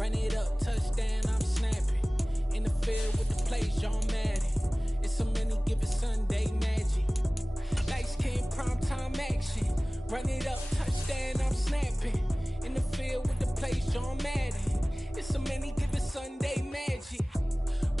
Run it up, touchdown, I'm snapping. In the field with the plays, John Madden. It's so many given Sunday magic. Lights came primetime action. Run it up, touchdown, I'm snapping. In the field with the plays, John Madden. It's so many given Sunday magic.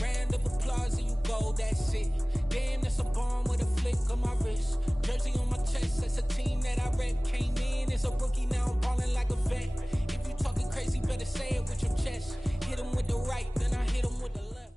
Round of applause and you go, that's it. Damn, that's a bomb with a flick on my wrist. Jersey on my chest, that's a team that I rep. Came in as a rookie, now I'm balling like a vet. If you talking crazy, better say it with your chest. Hit him with the right, then I hit him with the left.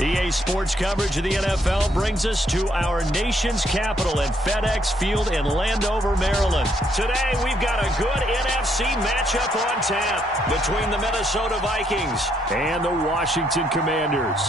EA Sports coverage of the NFL brings us to our nation's capital at FedEx Field in Landover, Maryland. Today, we've got a good NFC matchup on tap between the Minnesota Vikings and the Washington Commanders.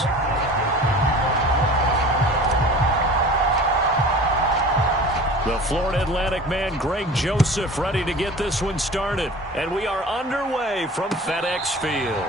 The Florida Atlantic man, Greg Joseph, ready to get this one started. And we are underway from FedEx Field.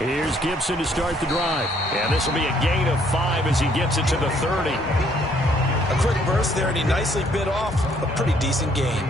Here's Gibson to start the drive. And this will be a gain of 5 as he gets it to the 30. A quick burst there, and he nicely bit off a pretty decent gain.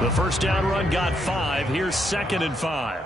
The first down run got 5. Here's 2nd and 5.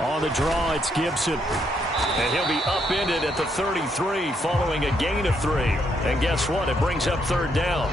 On the draw, it's Gibson. And he'll be upended at the 33 following a gain of 3. And guess what? It brings up 3rd down.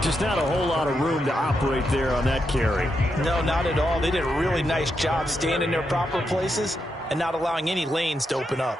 Just not a whole lot of room to operate there on that carry. No, not at all. They did a really nice job staying in their proper places and not allowing any lanes to open up.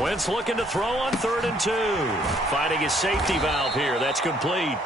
Wentz looking to throw on 3rd and 2. Finding his safety valve here. That's complete.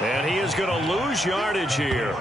And he is going to lose yardage here.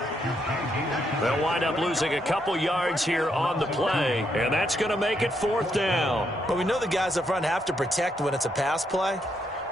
They'll wind up losing a couple yards here on the play, and that's going to make it 4th down. But we know the guys up front have to protect when it's a pass play,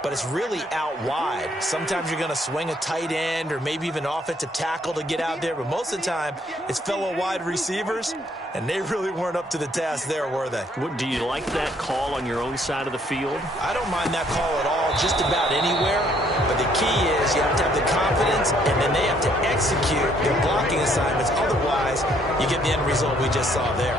but it's really out wide. Sometimes you're going to swing a tight end or maybe even offensive tackle to get out there, but most of the time it's fellow wide receivers, and they really weren't up to the task there, were they? Do you like that call on your own side of the field? I don't mind that call at all, just about anywhere. But the key is you have to have the confidence, and then they have to execute their blocking assignments. Otherwise, you get the end result we just saw there.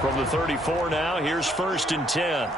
From the 34 now, here's 1st and 10.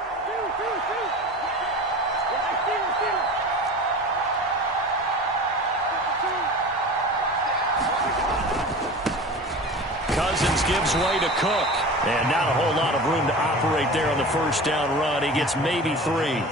Cousins gives way to Cook. And not a whole lot of room to operate there on the first down run. He gets maybe 3.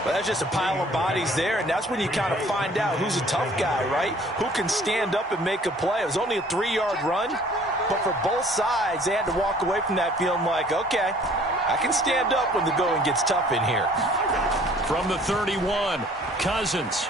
Well, that's just a pile of bodies there, and that's when you kind of find out who's a tough guy, right? Who can stand up and make a play. It was only a 3-yard run, but for both sides, they had to walk away from that feeling like, okay, I can stand up when the going gets tough in here. From the 31, Cousins.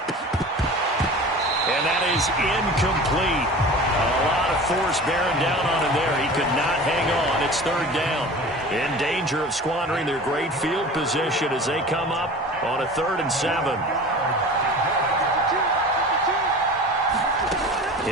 And that is incomplete. A lot of force bearing down on him there. He could not hang on. It's 3rd down. In danger of squandering their great field position as they come up on a 3rd and 7.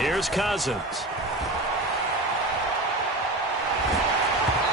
Here's Cousins.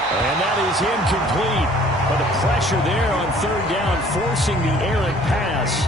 And that is incomplete. But the pressure there on 3rd down, forcing the errant pass.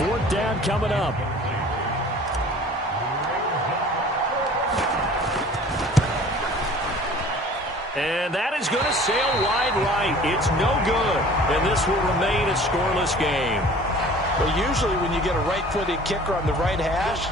4th down coming up. And that is going to sail wide right. It's no good. And this will remain a scoreless game. Well, usually when you get a right-footed kicker on the right hash,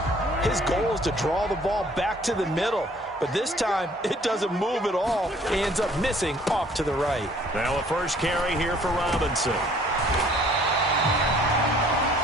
his goal is to draw the ball back to the middle. But this time, it doesn't move at all. He ends up missing off to the right. Now a first carry here for Robinson.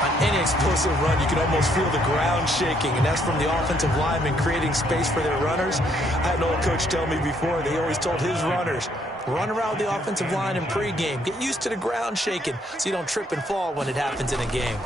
On any explosive run, you can almost feel the ground shaking, and that's from the offensive linemen creating space for their runners. I had an old coach tell me before, they always told his runners, run around the offensive line in pregame. Get used to the ground shaking so you don't trip and fall when it happens in a game.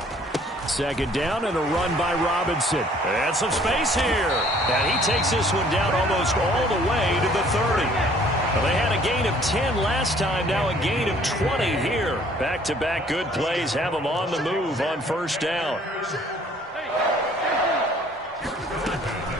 2nd down and a run by Robinson. And some space here. And he takes this one down almost all the way to the 30. Well, they had a gain of 10 last time, now a gain of 20 here. Back-to-back good plays have them on the move on 1st down.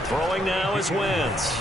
Throwing now is Wentz.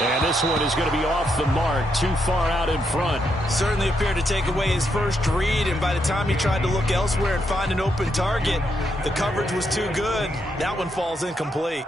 And this one is going to be off the mark, too far out in front. Certainly appeared to take away his first read, and by the time he tried to look elsewhere and find an open target, the coverage was too good. That one falls incomplete.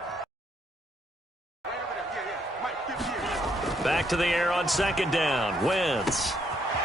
Back to the air on second down. Wentz.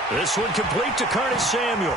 This one complete to Curtis Samuel.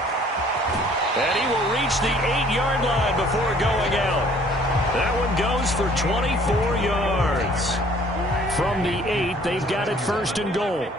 And he will reach the 8-yard line before going out. That one goes for 24 yards. From the 8, they've got it first and goal.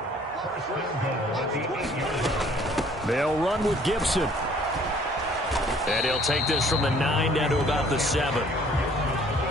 They'll run with Gibson. And he'll take this from the 9 down to about the 7.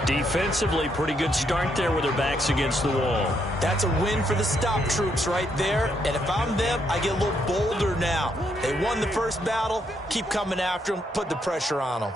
Defensively, pretty good start there with their backs against the wall. That's a win for the stop troops right there. And if I'm them, I get a little bolder now. They won the first battle. Keep coming after them. Put the pressure on them.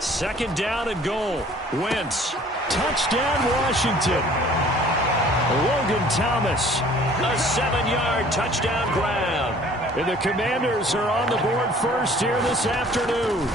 Second down and goal. Wentz. Touchdown, Washington. Logan Thomas. A 7-yard touchdown grab. And the Commanders are on the board first here this afternoon.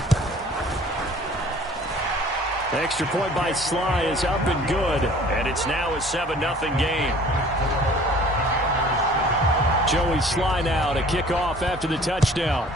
Extra point by Sly is up and good. And it's now a 7-0 game. Joey Sly now to kick off after the touchdown.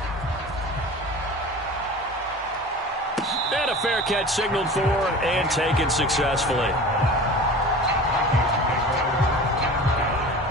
And a fair catch signaled for and taken successfully.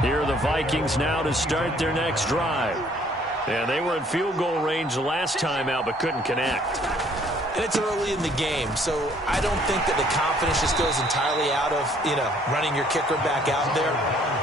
Here are the Vikings now to start their next drive. And they were in field goal range the last time out but couldn't connect. And it's early in the game, so I don't think that the confidence just goes entirely out of, running your kicker back out there.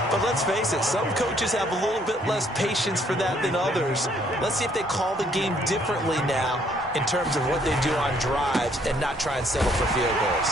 But let's face it, some coaches have a little bit less patience for that than others. Let's see if they call the game differently now in terms of what they do on drives and not try and settle for field goals.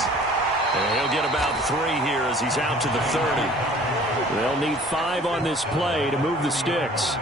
And he'll get about 3 here as he's out to the 30. They'll need 5 on this play to move the sticks.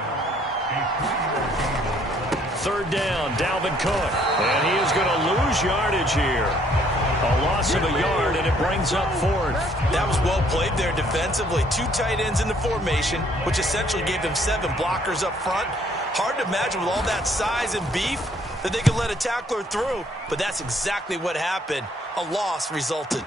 Third down, Dalvin Cook. And he is going to lose yardage here. A loss of a yard, and it brings up 4th. That was well played there defensively. 2 tight ends in the formation, which essentially gave them 7 blockers up front. Hard to imagine with all that size and beef that they could let a tackler through. But that's exactly what happened. A loss resulted.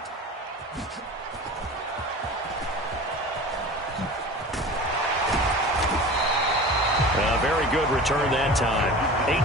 Very good return that time.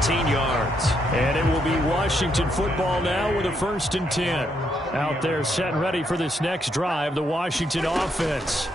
18 yards. And it will be Washington football now with a 1st and 10. Out there set and ready for this next drive, the Washington offense.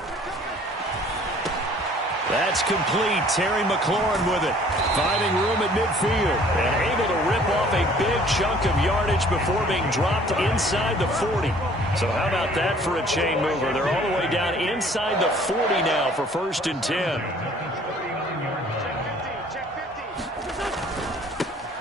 That's complete. Terry McLaurin with it. Finding room at midfield. And able to rip off a big chunk of yardage before being dropped inside the 40. So how about that for a chain mover? They're all the way down inside the 40 now for 1st and 10.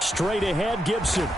Straight ahead, Gibson.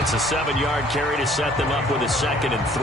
It's a 7-yard carry to set them up with a 2nd and 3.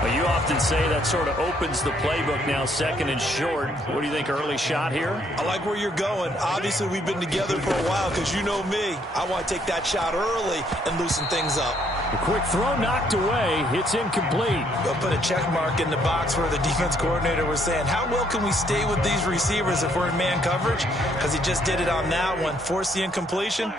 Well, you often say that sort of opens the playbook now, 2nd and short. What do you think, early shot here? I like where you're going. Obviously, we've been together for a while because you know me. I want to take that shot early and loosen things up. A quick throw knocked away. It's incomplete. They'll put a check mark in the box where the defense coordinator was saying, how well can we stay with these receivers if we're in man coverage? Because he just did it on that one. Forced the incompletion.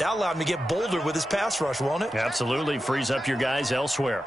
That allowed him to get bolder with his pass rush, won't it? Absolutely. Frees up your guys elsewhere.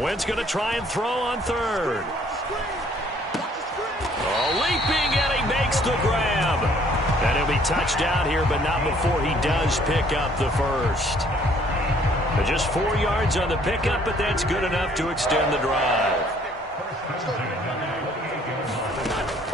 Wentz going to try and throw on 3rd. Leaping, and he makes the grab. And he'll be touched out here, but not before he does pick up the 1st. Just 4 yards on the pickup, but that's good enough to extend the drive.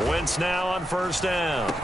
Wentz now on 1st down.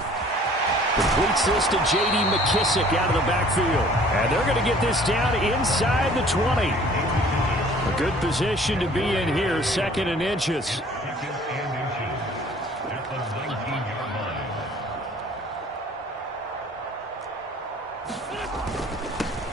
Completes this to J.D. McKissick out of the backfield. And they're going to get this down inside the 20. A good position to be in here, 2nd and inches.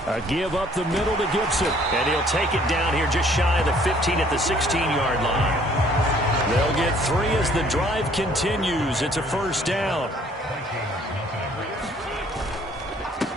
A give up the middle to Gibson. And he'll take it down here just shy of the 15 at the 16-yard line. They'll get 3 as the drive continues. It's a 1st down.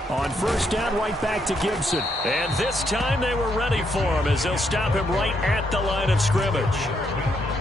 On 1st down, right back to Gibson. And this time they were ready for him as they'll stop him right at the line of scrimmage.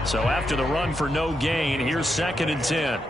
So after the run for no gain, here's 2nd and 10.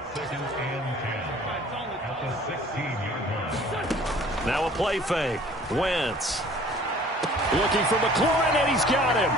Now a play fake. Wentz. Looking for McLaurin, and he's got him.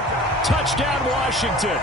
Touchdown, Washington.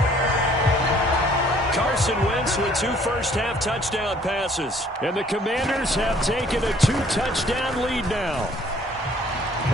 Carson Wentz with 2 first-half touchdown passes. And the Commanders have taken a 2-touchdown lead now.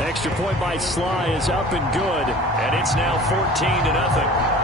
Extra point by Sly is up and good, and it's now 14-0.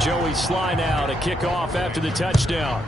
Joey Sly now to kick off after the touchdown.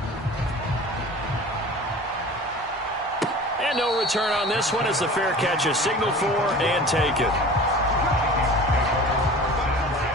And no return on this one as the fair catch is signaled for and taken.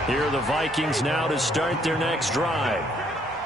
Here are the Vikings now to start their next drive.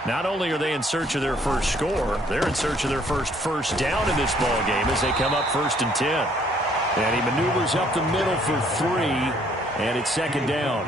Not only are they in search of their first score, they're in search of their first down in this ball game as they come up 1st and 10. And he maneuvers up the middle for 3, and it's 2nd down.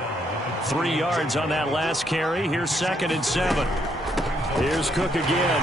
3 yards on that last carry. Here's 2nd and 7. Here's Cook again.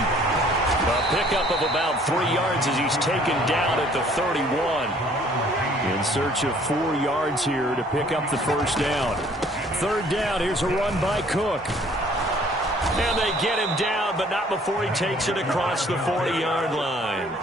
A pickup of about 3 yards as he's taken down at the 31. In search of 4 yards here to pick up the first down. 3rd down. Here's a run by Cook. And they get him down, but not before he takes it across the 40-yard line.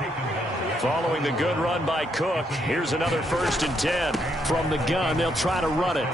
Following the good run by Cook, here's another 1st and 10. From the gun, they'll try to run it.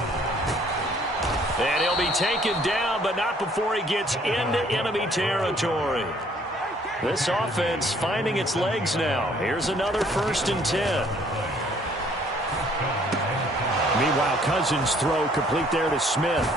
And he'll be taken down, but not before he gets into enemy territory. This offense finding its legs now. Here's another 1st and 10. Meanwhile, Cousins' throw complete there to Smith.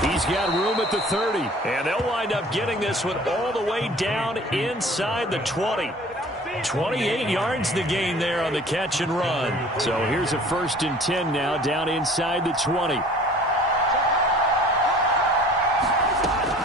He's got room at the 30. And they'll wind up getting this one all the way down inside the 20. 28 yards the gain there on the catch and run. So here's a 1st and 10 now down inside the 20.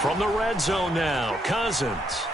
From the red zone now, Cousins.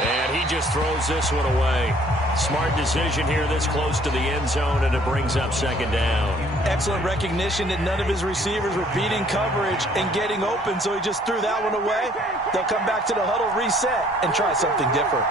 And he just throws this one away. Smart decision here this close to the end zone, and it brings up 2nd down. Excellent recognition that none of his receivers were beating coverage and getting open, so he just threw that one away. They'll come back to the huddle, reset, and try something different.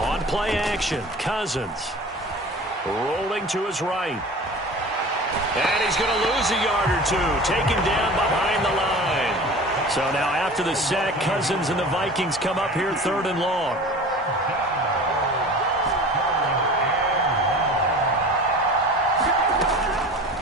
On play action, Cousins. Rolling to his right. And he's going to lose a yard or 2. Taken down behind the line. So now after the sack, Cousins and the Vikings come up here 3rd and long.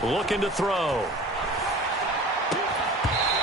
Looking to throw.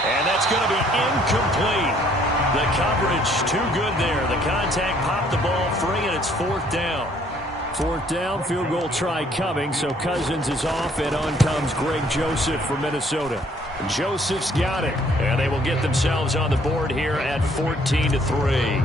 And that's going to be incomplete. The coverage too good there. The contact popped the ball free, and it's 4th down. 4th down, field goal try coming, so Cousins is off, and on comes Greg Joseph for Minnesota. Joseph's got it, and they will get themselves on the board here at 14-3.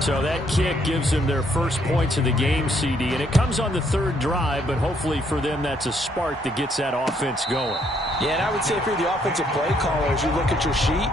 So that kick gives them their first points of the game, CD, and it comes on the 3rd drive, but hopefully for them that's a spark that gets that offense going. Yeah, and I would say if you're the offensive play caller, as you look at your sheet,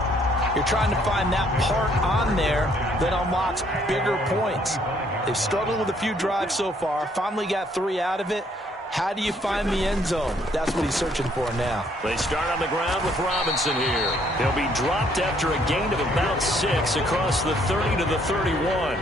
you're trying to find that part on there that unlocks bigger points. They've struggled with a few drives so far, finally got 3 out of it. How do you find the end zone? That's what he's searching for now. They start on the ground with Robinson here. He'll be dropped after a gain of about 6 across the 30 to the 31.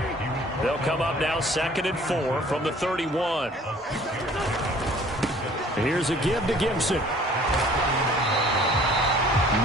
They'll come up now 2nd and 4 from the 31. Here's a give to Gibson.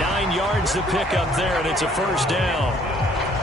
9 yards to pick up there, and it's a 1st down.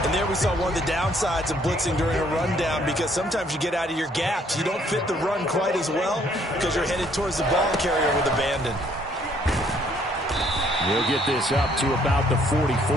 And there we saw one of the downsides of blitzing during a rundown, because sometimes you get out of your gaps. You don't fit the run quite as well because you're headed towards the ball carrier with abandon. He'll get this up to about the 44.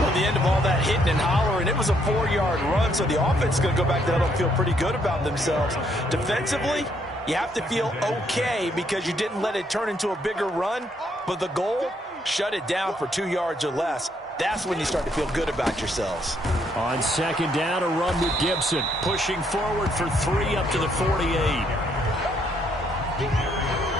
Well, the end of all that hitting and hollering, it was a 4-yard run, so the offense is going to go back there and feel pretty good about themselves. Defensively, you have to feel okay because you didn't let it turn into a bigger run, but the goal, shut it down for 2 yards or less. That's when you start to feel good about yourselves. On 2nd down, a run with Gibson. Pushing forward for 3 up to the 48.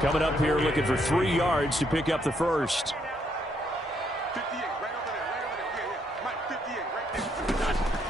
Coming up here looking for 3 yards to pick up the first.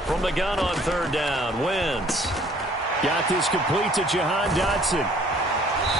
From the gun on 3rd down, Wentz. Got this complete to Jahan Dotson.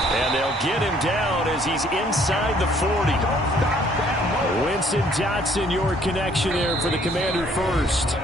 And they'll get him down as he's inside the 40. Winston Dotson, your connection there for the Commander first.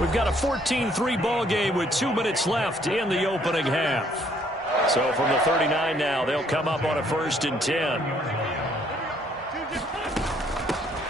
We've got a 14-3 ball game with 2 minutes left in the opening half. So from the 39 now, they'll come up on a 1st and 10.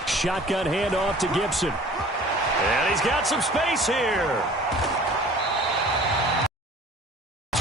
Shotgun handoff to Gibson. And he's got some space here.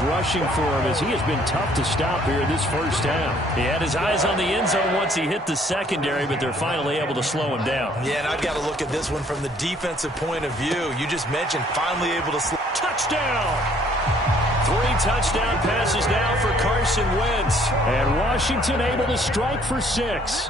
Rushing for him as he has been tough to stop here this first half. He had his eyes on the end zone once he hit the secondary, but they're finally able to slow him down. Yeah, and I've got to look at this one from the defensive point of view. You just mentioned finally able to slow. Touchdown! 3 touchdown passes now for Carson Wentz. And Washington able to strike for 6.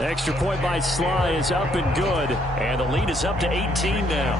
Extra point by Sly is up and good, and the lead is up to 18 now.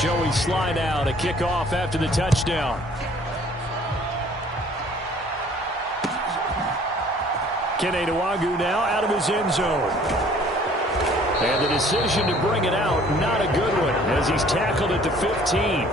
Joey Sly now to kick off after the touchdown. Kene Nwangwu now out of his end zone. And the decision to bring it out, not a good one, as he's tackled at the 15.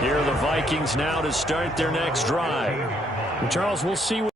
Here are the Vikings now to start their next drive. And Charles, we'll see what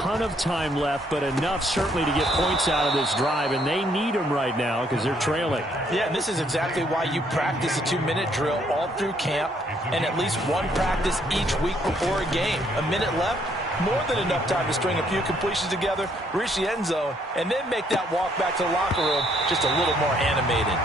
ton of time left, but enough certainly to get points out of this drive, and they need them right now because they're trailing. Yeah, and this is exactly why you practice a 2-minute drill all through camp and at least one practice each week before a game. A minute left, more than enough time to string a few completions together, reach the end zone, and then make that walk back to the locker room just a little more animated.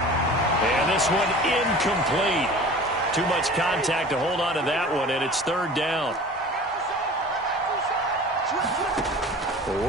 And this one incomplete. Too much contact to hold on to that one, and it's 3rd down.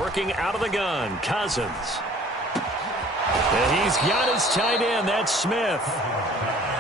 Working out of the gun, Cousins. And he's got his tight end, that's Smith.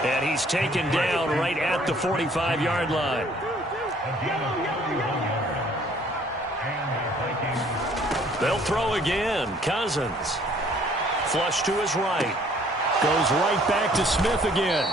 And he's taken down right at the 45-yard line. They'll throw again, Cousins. Flush to his right. Goes right back to Smith again.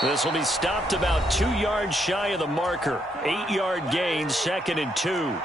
This will be stopped about 2 yards shy of the marker. 8-yard gain, 2nd and 2.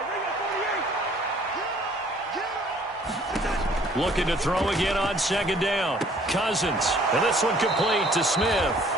Looking to throw again on 2nd down. Cousins. And this one complete to Smith.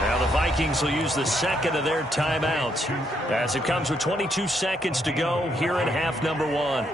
Now the Vikings will use the 2nd of their timeouts as it comes with 22 seconds to go here in half number 1.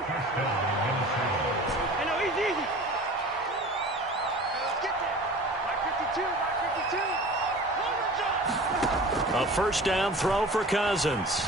A 1st down throw for Cousins.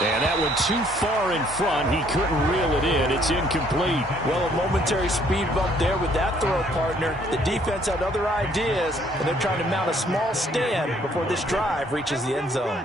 And that one too far in front. He couldn't reel it in. It's incomplete. Well, a momentary speed bump there with that throw, partner. The defense had other ideas, and they're trying to mount a small stand before this drive reaches the end zone.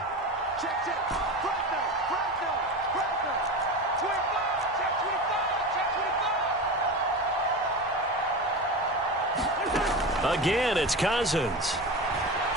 Again, it's Cousins.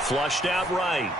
Flushed out right.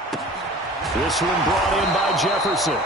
This one brought in by Jefferson.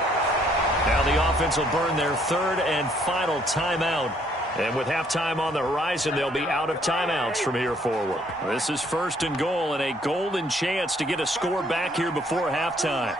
Now the offense will burn their 3rd and final timeout. And with halftime on the horizon, they'll be out of timeouts from here forward. This is 1st and goal and a golden chance to get a score back here before halftime.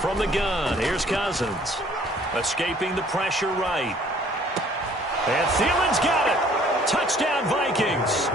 From the gun, here's Cousins. Escaping the pressure right. And Thielen's got it. Touchdown Vikings.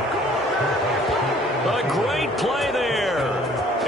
A great play there.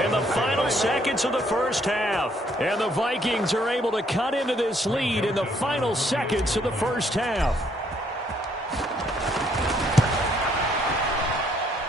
In the final seconds of the first half. And the Vikings are able to cut into this lead in the final seconds of the first half.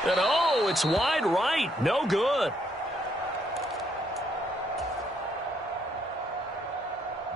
And oh, it's wide right. No good.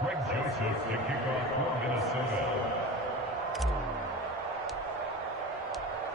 Greg Joseph to kick off for Minnesota.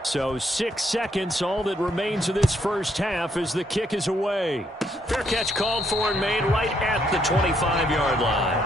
So 6 seconds, all that remains of this first half as the kick is away. Fair catch called for and made right at the 25-yard line.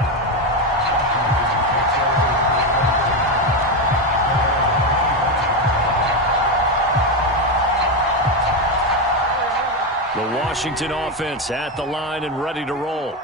The Washington offense at the line and ready to roll.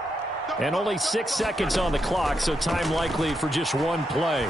And only 6 seconds on the clock, so time likely for just one play.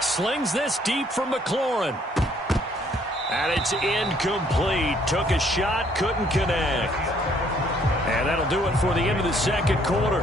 Slings this deep from McLaurin. And it's incomplete. Took a shot, couldn't connect. And that'll do it for the end of the second quarter.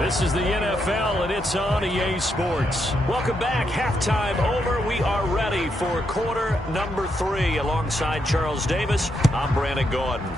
This is the NFL, and it's on EA Sports. Welcome back. Halftime over. We are ready for quarter number 3. Alongside Charles Davis, I'm Brandon Gordon.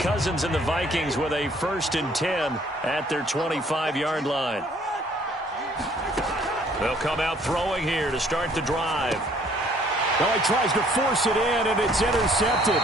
Cousins and the Vikings with a 1st and 10 at their 25-yard line. They'll come out throwing here to start the drive. Well, he tries to force it in, and it's intercepted.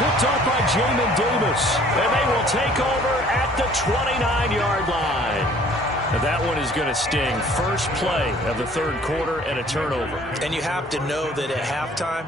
Picked up by Jamin Davis. And they will take over at the 29-yard line. That one is going to sting. First play of the 3rd quarter and a turnover. And you have to know that at halftime,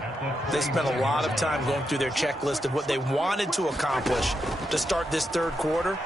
they spent a lot of time going through their checklist of what they wanted to accomplish to start this 3rd quarter.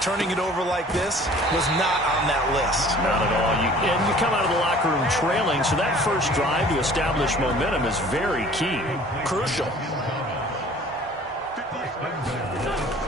Turning it over like this was not on that list. Not at all. And you come out of the locker room trailing, so that first drive to establish momentum is very key. Crucial.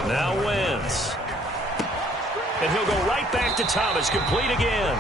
Now Wentz. And he'll go right back to Thomas, complete again.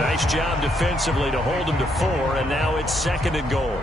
Nice job defensively to hold him to 4, and now it's 2nd and goal.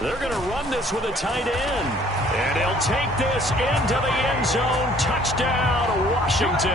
They're going to run this with a tight end. And he'll take this into the end zone. Touchdown, Washington.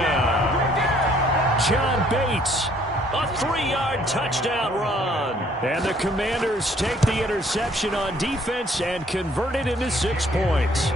John Bates. A 3-yard touchdown run. And the Commanders take the interception on defense and convert it into 6 points.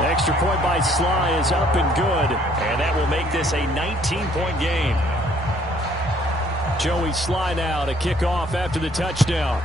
Extra point by Sly is up and good. And that will make this a 19-point game. Joey Sly now to kick off after the touchdown.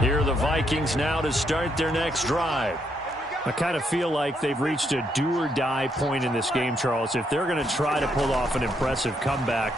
Here are the Vikings now to start their next drive. I kind of feel like they've reached a do-or-die point in this game, Charles. If they're going to try to pull off an impressive comeback,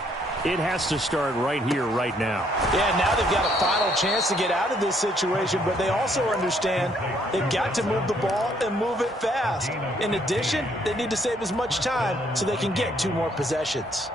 it has to start right here, right now. Yeah, now they've got a final chance to get out of this situation, but they also understand they've got to move the ball and move it fast. In addition, they need to save as much time so they can get 2 more possessions.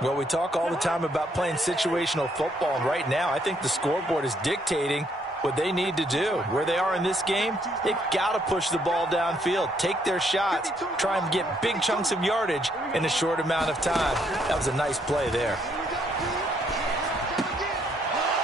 Well, we talk all the time about playing situational football, and right now I think the scoreboard is dictating what they need to do. Where they are in this game, they've got to push the ball downfield, take their shots, try and get big chunks of yardage in a short amount of time. That was a nice play there.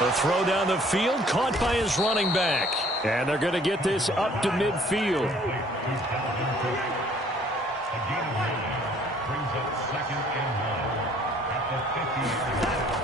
A throw down the field, caught by his running back. And they're going to get this up to midfield.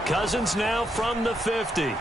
Cousins now from the 50.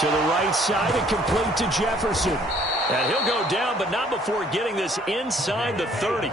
To the right side and complete to Jefferson. And he'll go down, but not before getting this inside the 30.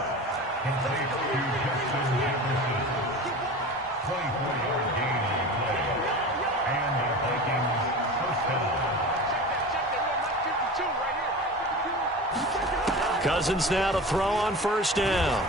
Cousins now to throw on 1st down.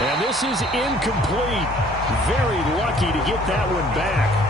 And this is incomplete. Very lucky to get that one back.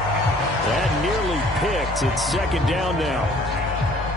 That nearly picked. It's 2nd down now.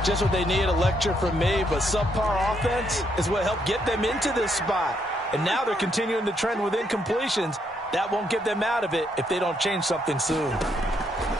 Just what they need, a lecture from me, but subpar offense is what helped get them into this spot. And now they're continuing the trend with incompletions. That won't get them out of it if they don't change something soon.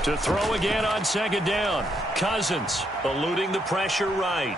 To throw again on 2nd down. Cousins eluding the pressure right.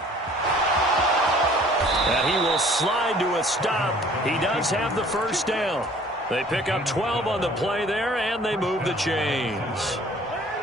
And he will slide to a stop. He does have the 1st down. They pick up 12 on the play there, and they move the chains.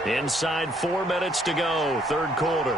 Inside 4 minutes to go, 3rd quarter.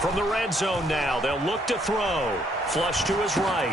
From the red zone now, they'll look to throw. Flush to his right.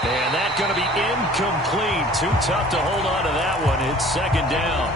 And that's going to be incomplete. Too tough to hold on to that one. It's 2nd down.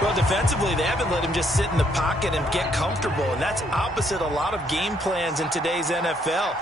Well, defensively, they haven't let him just sit in the pocket and get comfortable, and that's opposite a lot of game plans in today's NFL.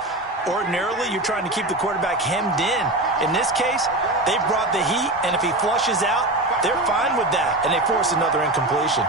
Ordinarily, you're trying to keep the quarterback hemmed in. In this case, they've brought the heat, and if he flushes out, they're fine with that, and they force another incompletion.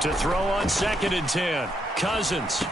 To throw on 2nd and 10. Cousins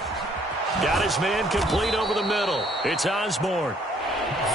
got his man complete over the middle. It's Osborne.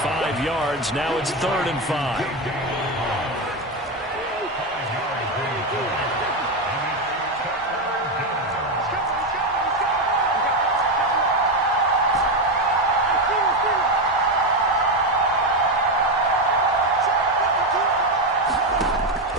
5 yards. Now it's 3rd and 5.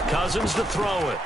Cousins to throw it.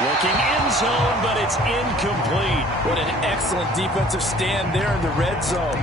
Looking end zone, but it's incomplete. What an excellent defensive stand there in the red zone.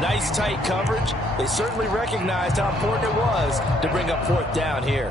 Nice tight coverage. They certainly recognized how important it was to bring up 4th down here.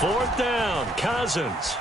Fourth down, Cousins.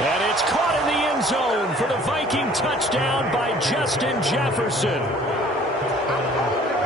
And it's caught in the end zone for the Viking touchdown by Justin Jefferson.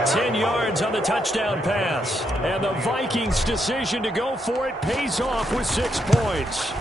10 yards on the touchdown pass. And the Vikings' decision to go for it pays off with 6 points.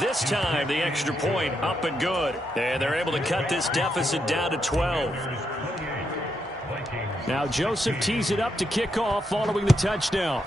This time, the extra point up and good. And they're able to cut this deficit down to 12. Now Joseph tees it up to kick off following the touchdown.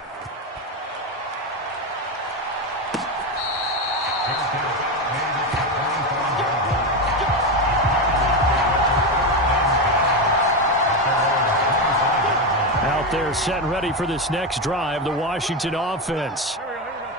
Out there set and ready for this next drive, the Washington offense.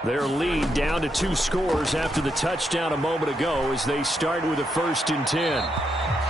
Their lead down to 2 scores after the touchdown a moment ago as they start with a 1st and 10.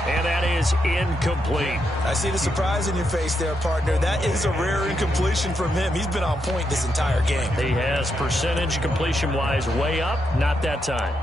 And that is incomplete. I see the surprise in your face there, partner. That is a rare incompletion from him. He's been on point this entire game. He has percentage completion-wise way up, not that time.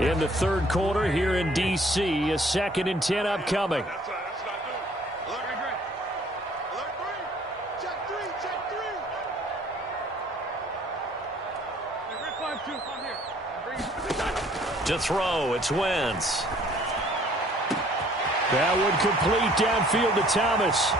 In the third quarter here in D.C., a 2nd and 10 upcoming. To throw, it's Wentz. That would complete downfield to Thomas.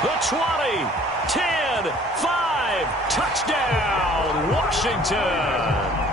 The 20, 10, 5, touchdown, Washington.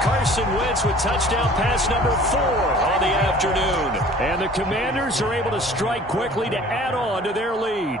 Carson Wentz with touchdown pass number 4 on the afternoon. And the Commanders are able to strike quickly to add on to their lead.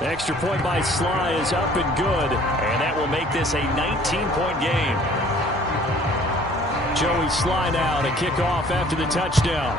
The extra point by Sly is up and good. And that will make this a 19-point game. Joey Sly now to kick off after the touchdown.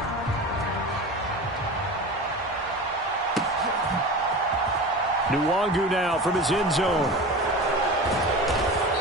Nwangu now from his end zone.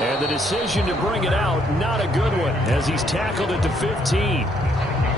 And the decision to bring it out, not a good one, as he's tackled it to 15.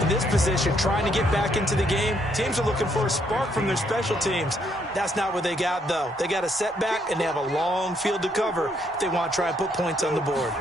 In this position, trying to get back into the game, teams are looking for a spark from their special teams. That's not what they got, though. They got a setback, and they have a long field to cover if they want to try and put points on the board.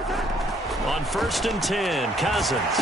On 1st and 10, Cousins.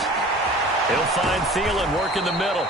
He'll find Thielen work in the middle.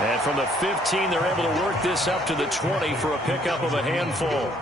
And from the 15, they're able to work this up to the 20 for a pickup of a handful.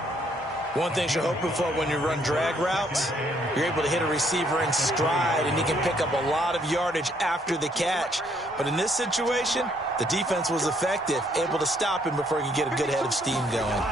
One thing you're hoping for when you run drag routes, you're able to hit a receiver in stride, and he can pick up a lot of yardage after the catch. But in this situation, the defense was effective, able to stop him before he could get a good head of steam going.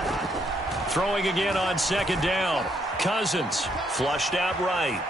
Throwing again on 2nd down. Cousins flushed out right.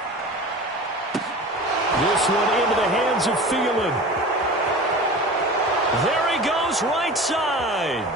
This one into the hands of Thielen. There he goes, right side.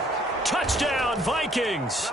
Touchdown, Vikings.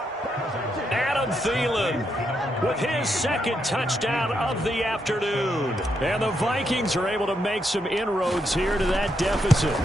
Adam Thielen with his 2nd touchdown of the afternoon. And the Vikings are able to make some inroads here to that deficit.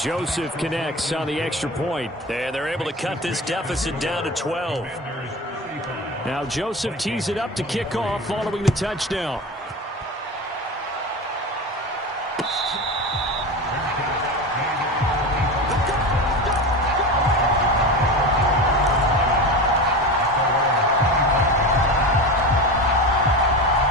Joseph connects on the extra point. And they're able to cut this deficit down to 12. Now Joseph tees it up to kick off following the touchdown.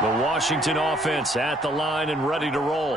Washington offense at the line and ready to roll.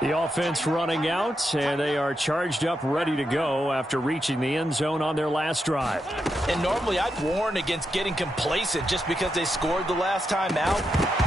The offense running out, and they are charged up, ready to go after reaching the end zone on their last drive. And normally I'd warn against getting complacent just because they scored the last time out.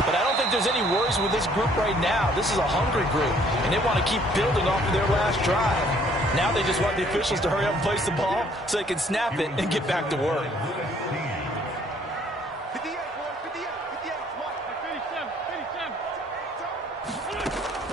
But I don't think there's any worries with this group right now. This is a hungry group, and they want to keep building off of their last drive. Now they just want the officials to hurry up and place the ball so they can snap it and get back to work.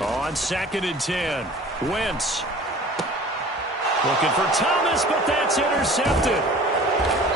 On 2nd and 10, Wentz. Looking for Thomas, but that's intercepted.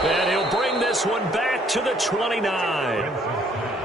And he'll bring this one back to the 29.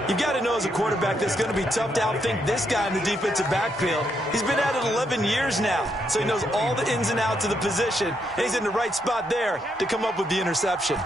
You've got to know as a quarterback that's going to be tough to outthink this guy in the defensive backfield. He's been at it 11 years now, so he knows all the ins and outs of the position, and he's in the right spot there to come up with the interception.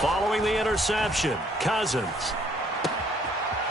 Following the interception, Cousins.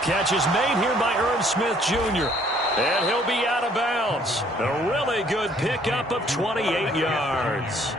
Catch is made here by Irv Smith Jr. And he'll be out of bounds. A really good pickup of 28 yards.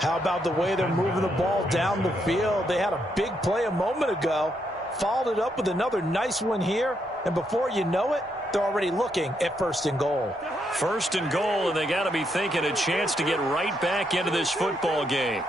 How about the way they're moving the ball down the field? They had a big play a moment ago, followed it up with another nice one here, and before you know it, they're already looking at 1st and goal. 1st and goal, and they got to be thinking a chance to get right back into this football game.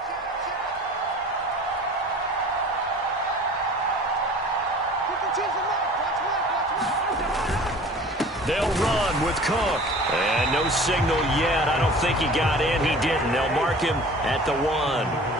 They'll run with Cook. And no signal yet. I don't think he got in. He didn't. They'll mark him at the 1.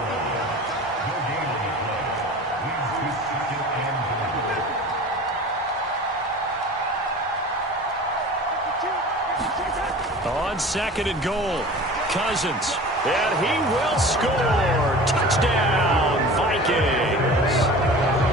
On 2nd and goal, Cousins. And he will score. Touchdown, Vikings.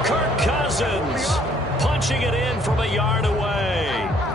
Kirk Cousins punching it in from a yard away.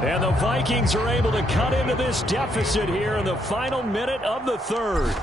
And the Vikings are able to cut into this deficit here in the final minute of the 3rd.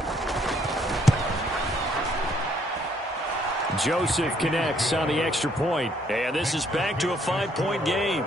Joseph connects on the extra point. And this is back to a 5-point game.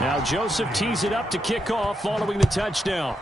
Now Joseph tees it up to kick off following the touchdown.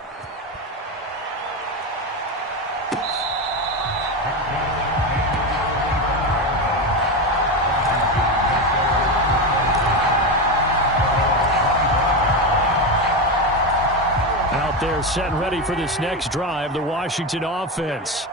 Out there set and ready for this next drive, the Washington offense.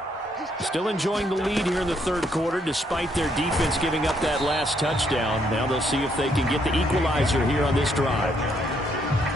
Still enjoying the lead here in the 3rd quarter despite their defense giving up that last touchdown. Now they'll see if they can get the equalizer here on this drive.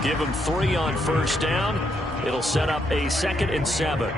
Give them 3 on 1st down. It'll set up a 2nd and 7.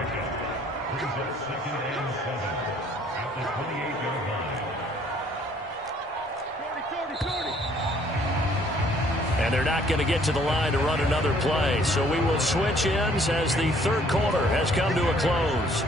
And they're not going to get to the line to run another play. So we will switch ends as the 3rd quarter has come to a close.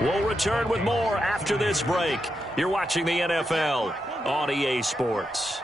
We'll return with more after this break. You're watching the NFL on EA Sports.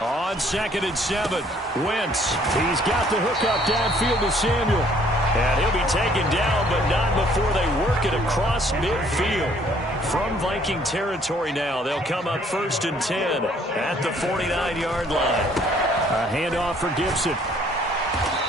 On 2nd and 7, Wentz. He's got the hook up downfield to Samuel. And he'll be taken down, but not before they work it across midfield. From Viking territory now, they'll come up 1st and 10 at the 49-yard line. A handoff for Gibson.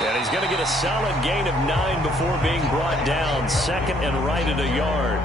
And he's going to get a solid gain of 9 before being brought down. 2nd and right at a yard.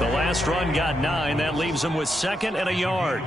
The last run got 9. That leaves him with 2nd and a yard.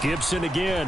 Gibson again.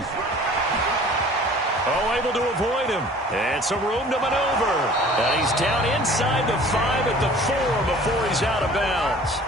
Oh, able to avoid him. And some room to maneuver. And he's down inside the 5 at the 4 before he's out of bounds.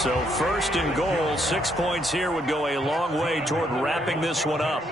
So 1st and goal, 6 points here would go a long way toward wrapping this one up.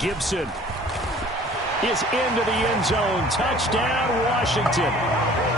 Gibson is into the end zone. Touchdown, Washington.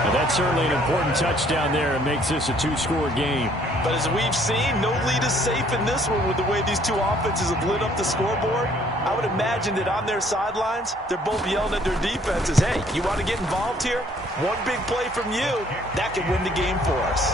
And that's certainly an important touchdown there. It makes this a 2-score game. But as we've seen, no lead is safe in this one with the way these two offenses have lit up the scoreboard. I would imagine that on their sidelines, they're both yelling at their defenses, hey, you want to get involved here? One big play from you, that could win the game for us.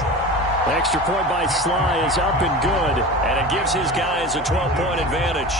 The extra point by Sly is up and good, and it gives his guys a 12-point advantage.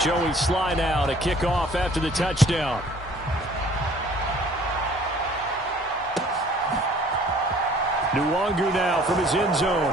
Joey Sly now to kick off after the touchdown. Nwangu now from his end zone.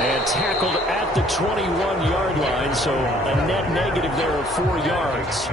And tackled at the 21-yard line, so a net negative there of 4 yards.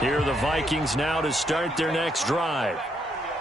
Here are the Vikings now to start their next drive.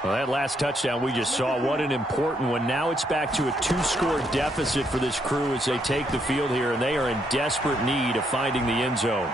Well, that last touchdown we just saw, what an important one. Now it's back to a 2-score deficit for this crew as they take the field here, and they are in desperate need of finding the end zone.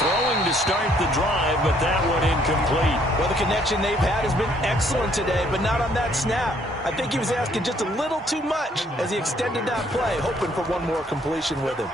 Throwing to start the drive, but that one incomplete. Well, the connection they've had has been excellent today, but not on that snap. I think he was asking just a little too much as he extended that play, hoping for one more completion with him.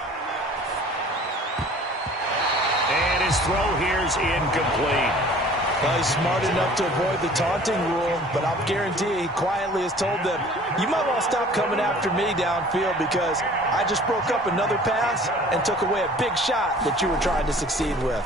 And his throw here is incomplete. Well, he's smart enough to avoid the taunting rule, but I'll guarantee he quietly has told them, you might want to stop coming after me downfield because I just broke up another pass and took away a big shot that you were trying to succeed with.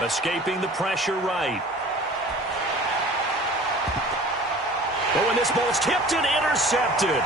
Escaping the pressure right. But when this ball's tipped and intercepted.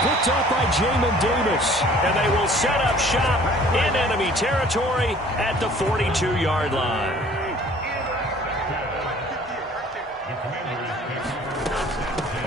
Picked up by Jamin Davis. And they will set up shop in enemy territory at the 42-yard line.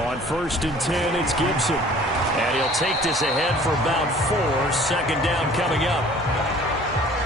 On 1st and 10, it's Gibson. And he'll take this ahead for about 4. Second down coming up.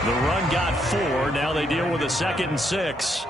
The run got 4. Now they deal with a 2nd and 6.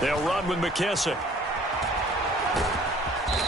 They'll run with McKissick.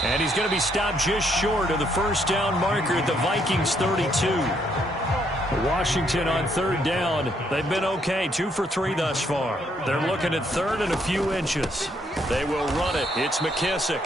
And he's going to be stopped just short of the first down marker at the Vikings 32. Washington on 3rd down. They've been okay, 2 for 3 thus far. They're looking at 3rd and a few inches. They will run it. It's McKissick.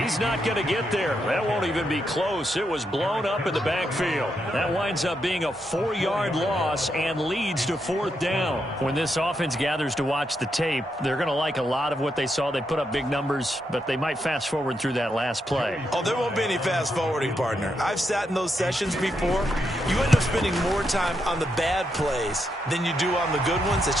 He's not going to get there. That won't even be close. It was blown up in the backfield. That winds up being a 4-yard loss and leads to 4th down. When this offense gathers to watch the tape, they're going to like a lot of what they saw. They put up big numbers, but they might fast forward through that last play. Oh, there won't be any fast forwarding, partner. I've sat in those sessions before. You end up spending more time on the bad plays than you do on the good ones. It's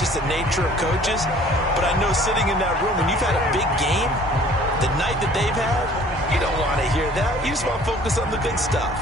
just the nature of coaches. But I know sitting in that room, when you've had a big game, the night that they've had, you don't want to hear that. You just want to focus on the good stuff.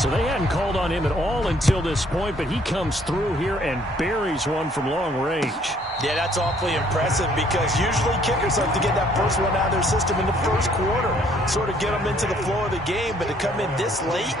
So they hadn't called on him at all until this point, but he comes through here and buries one from long range. Yeah, that's awfully impressive because usually kickers like to get that first one out of their system in the first quarter, sort of get them into the flow of the game, but to come in this late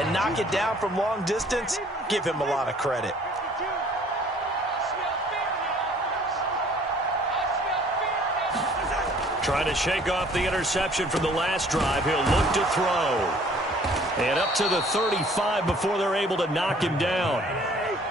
and knock it down from long distance, give him a lot of credit. Trying to shake off the interception from the last drive. He'll look to throw. And up to the 35 before they're able to knock him down.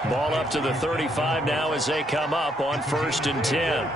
Ball up to the 35 now as they come up on 1st and 10.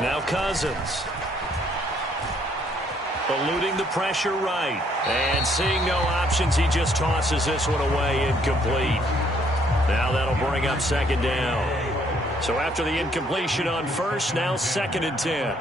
Now Cousins. Eluding the pressure right. And seeing no options, he just tosses this one away, incomplete. Now that'll bring up 2nd down. So after the incompletion on 1st, now 2nd and 10.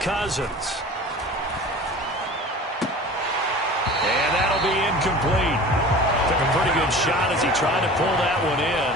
Cousins. And that'll be incomplete. Took a pretty good shot as he tried to pull that one in.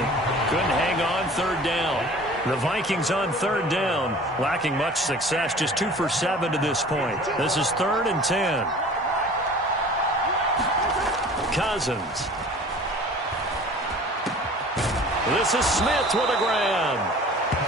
Couldn't hang on 3rd down. The Vikings on 3rd down, lacking much success, just 2 for 7 to this point. This is 3rd and 10. Cousins. This is Smith with a grab.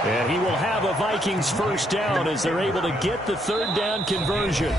And he will have a Vikings first down as they're able to get the 3rd down conversion.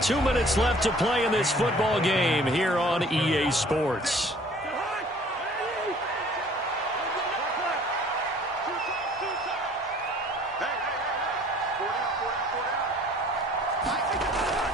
2 minutes left to play in this football game here on EA Sports.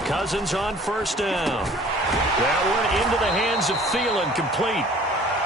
Cousins on 1st down. That one into the hands of Thielen, complete.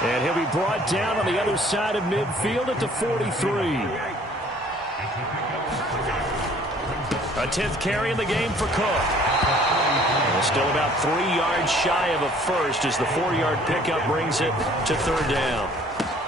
And he'll be brought down on the other side of midfield at the 43. A 10th carry in the game for Cook. Still about 3 yards shy of a first as the 4-yard pickup brings it to 3rd down.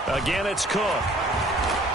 Again, it's Cook.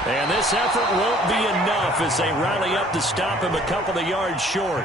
And this effort won't be enough as they rally up to stop him a couple of yards short.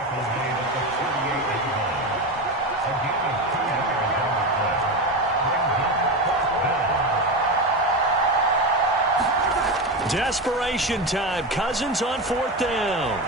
Desperation time. Cousins on 4th down.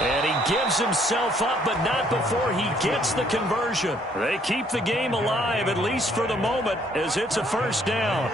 And he gives himself up, but not before he gets the conversion. They keep the game alive, at least for the moment, as it's a 1st down.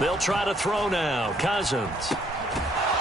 They'll try to throw now. Cousins.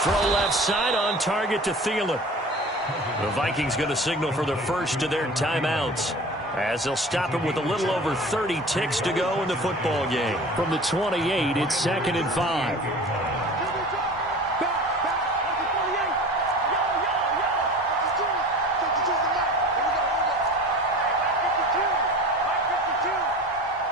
Throw left side on target to Thielen. The Vikings going to signal for their first of their timeouts, as they'll stop him with a little over 30 ticks to go in the football game. From the 28, it's 2nd and 5.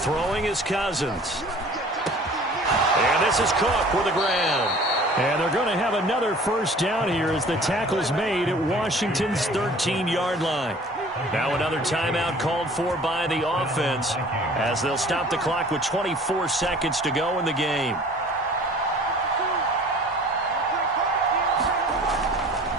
Throwing is Cousins. And this is Cook with a grab. And they're going to have another first down here as the tackle's made at Washington's 13-yard line. Now another timeout called for by the offense as they'll stop the clock with 24 seconds to go in the game.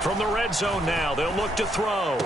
From the red zone now, they'll look to throw.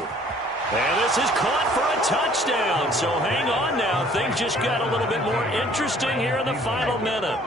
And this is caught for a touchdown. So hang on now. Things just got a little bit more interesting here in the final minute.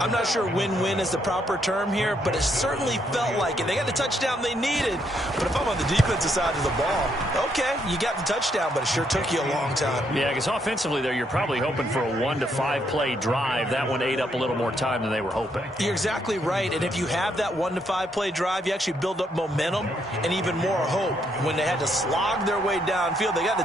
I'm not sure win-win is the proper term here, but it certainly felt like it. They got the touchdown they needed. But if I'm on the defensive side of the ball, okay, you got the touchdown, but it sure took you a long time. Yeah, because offensively there, you're probably hoping for a 1 to 5 play drive. That one ate up a little more time than they were hoping. You're exactly right. And if you have that 1 to 5 play drive, you actually build up momentum and even more hope. When they had to slog their way downfield, they got the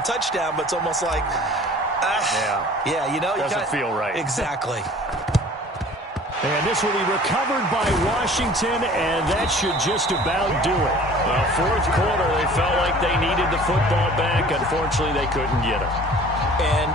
touchdown, but it's almost like, yeah, you know, doesn't feel right. Exactly. And this will be recovered by Washington, and that should just about do it. Fourth quarter, they felt like they needed the football back. Unfortunately, they couldn't get it. And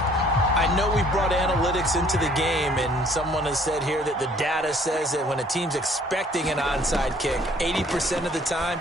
I know we brought analytics into the game, and someone has said here that the data says that when a team's expecting an onside kick, 80% of the time,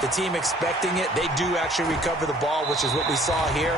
the team expecting it, they do actually recover the ball, which is what we saw here.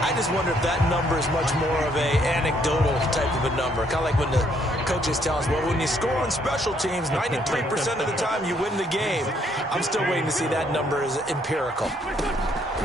I just wonder if that number is much more of a anecdotal type of a number. Kind of like when the coaches tell us, well, when you score on special teams, 93% of the time you win the game. I'm still waiting to see that number is empirical.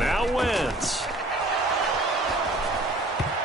Now Wentz.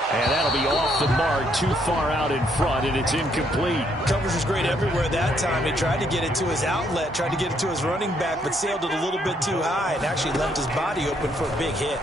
And that'll be off the mark, too far out in front, and it's incomplete. Coverage was great everywhere that time. He tried to get it to his outlet, tried to get it to his running back, but sailed it a little bit too high and actually left his body open for a big hit.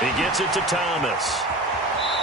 He gets it to Thomas.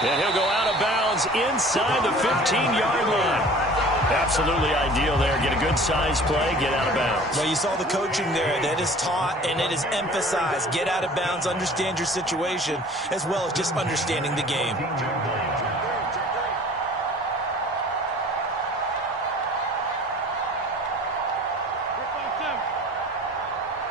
And he'll go out of bounds inside the 15-yard line. Absolutely ideal there. Get a good-sized play, get out of bounds. Well, you saw the coaching there. That is taught and it is emphasized. Get out of bounds, understand your situation, as well as just understanding the game.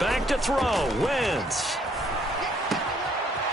Back to throw. Wentz.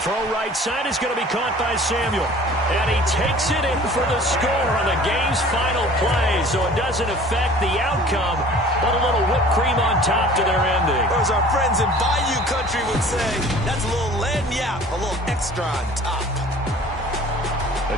Throw right side is going to be caught by Samuel. And he takes it in for the score on the game's final play. So it doesn't affect the outcome, but a little whipped cream on top to their ending. Or as our friends in Bayou Country would say, that's a little lagniappe, a little extra on top.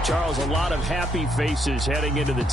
Charles, a lot of happy faces heading into the